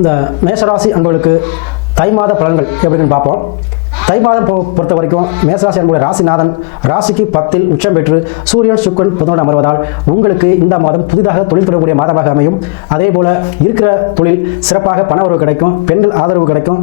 இந்த மேஷராசி அன்பர்களுக்கு தை மாத பலன்கள் எப்படின்னு பார்ப்போம். தை மாதம் பொறுத்த வரைக்கும் மேஷராசி அன்புடைய ராசிநாதன் ராசிக்கு 10ல் உச்சம் பெற்று சூரியன் சுக்கிரன் புதனோடு அமர்வதால் உங்களுக்கு இந்த மாதம் புதிதாக தொழில் தொடரக்கூடிய மாதமாக அமையும். அதே போல இருக்கிற தொழில் சிறப்பாக பண உறவு கிடைக்கும், பெண்கள் ஆதரவு கிடைக்கும்,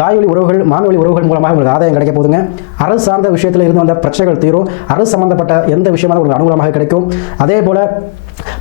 தாய் வழி உறவுகள் மாமி வழி உறவுகள் மூலமாக உங்களுக்கு ஆதாயம் கிடைக்க போதுங்க. அரசு சார்ந்த விஷயத்தில் இருந்து வந்த பிரச்சனைகள் தீரும், அரசு சம்பந்தப்பட்ட எந்த விஷயமாக உங்களுக்கு அனுகூலமாக கிடைக்கும். அதே போல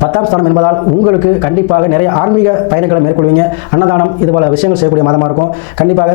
10ஆம் ஸ்தானம் என்பதால் உங்களுக்கு கண்டிப்பாக நிறைய ஆன்மீக பயணங்களை மேற்கொள்வீங்க. அன்னதானம் இது போல விஷயங்கள் செய்யக்கூடிய மாதமாக இருக்கும். கண்டிப்பாக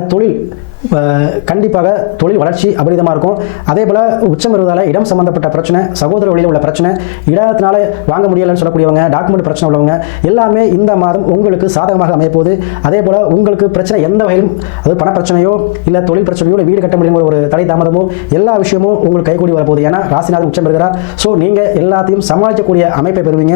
தொழில் வளர்ச்சி அபரிதமாக இருக்கும். அதே போல் உச்சம் வருவதால் இடம் சம்பந்தப்பட்ட பிரச்சனை, சகோதர வழியில் உள்ள பிரச்சனை, இடத்தினால வாங்க முடியலன்னு சொல்லக்கூடியவங்க, டாக்குமெண்ட் பிரச்சனை உள்ளவங்க எல்லாமே இந்த மாதம் உங்களுக்கு சாதகமாக அமையப்போகுது. அதே போல் உங்களுக்கு பிரச்சனை எந்த வகையிலும், அது பண பிரச்சனையோ இல்லை தொழில் பிரச்சனையோ இல்லை வீடு கட்ட முடியுங்கிற ஒரு தடை தாமதமோ எல்லா விஷயமும் உங்களுக்கு கைகூடி வரப்போகுது. ஏன்னா ராசிநாதன் உச்சம் பெறுகிறார். ஸோ நீங்கள் எல்லாத்தையும் சமாளிக்கக்கூடிய அமைப்பை பெறுவீங்க.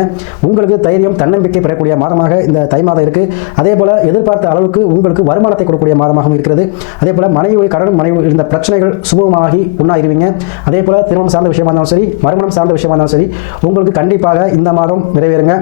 உங்களுக்கு தைரியம் தன்னம்பிக்கை பெறக்கூடிய மாதமாக இந்த தை மாதம் இருக்கு. அதே போல எதிர்பார்த்த அளவுக்கு உங்களுக்கு வருமானத்தை கொடுக்கக்கூடிய மாதமாகவும் இருக்கிறது. அதே போல மனைவி கடன் மனைவி இருந்த பிரச்சனைகள் சுமூகமாகி உண்ணாயிருவீங்க. அதே போல திருமணம் சார்ந்த விஷயமா இருந்தாலும் சரி, மறுமணம் சார்ந்த விஷயமா இருந்தாலும் சரி, உங்களுக்கு கண்டிப்பாக இந்த மாதம் நிறைவேறுங்க.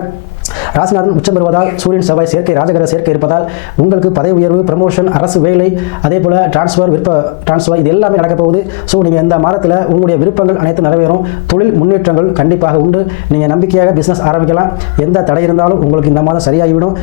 ராசிநாதன் உச்சம் பெறுவதால் சூரியன் செவ்வாய் சேர்க்கை ராஜகிரக சேர்க்கை இருப்பதால் உங்களுக்கு பதவி உயர்வு, ப்ரமோஷன், அரசு வேலை, அதே போல டிரான்ஸ்ஃபர் இது எல்லாமே நடக்க போகுது. ஸோ நீங்கள் இந்த மாதத்தில் உங்களுடைய விருப்பங்கள் அனைத்தும் நிறைவேறும். தொழில் முன்னேற்றங்கள் கண்டிப்பாக உண்டு. நீங்கள் நம்பிக்கையாக பிஸ்னஸ் ஆரம்பிக்கலாம். எந்த தடை இருந்தாலும் உங்களுக்கு இந்த மாதம் சரியாகிவிடும்.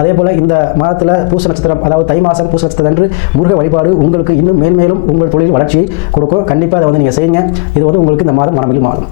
அதே போல இந்த மாதத்தில் பூச நட்சத்திரம், அதாவது தை மாதம் பூச நட்சத்திரம் அன்று முருக வழிபாடு உங்களுக்கு இன்னும் மேன்மேலும் உங்கள் தொழில் வளர்ச்சியை கொடுக்கும். கண்டிப்பாக அதை நீங்கள் செய்யுங்க. இது உங்களுக்கு இந்த மாதம் மனமில் மாறும்.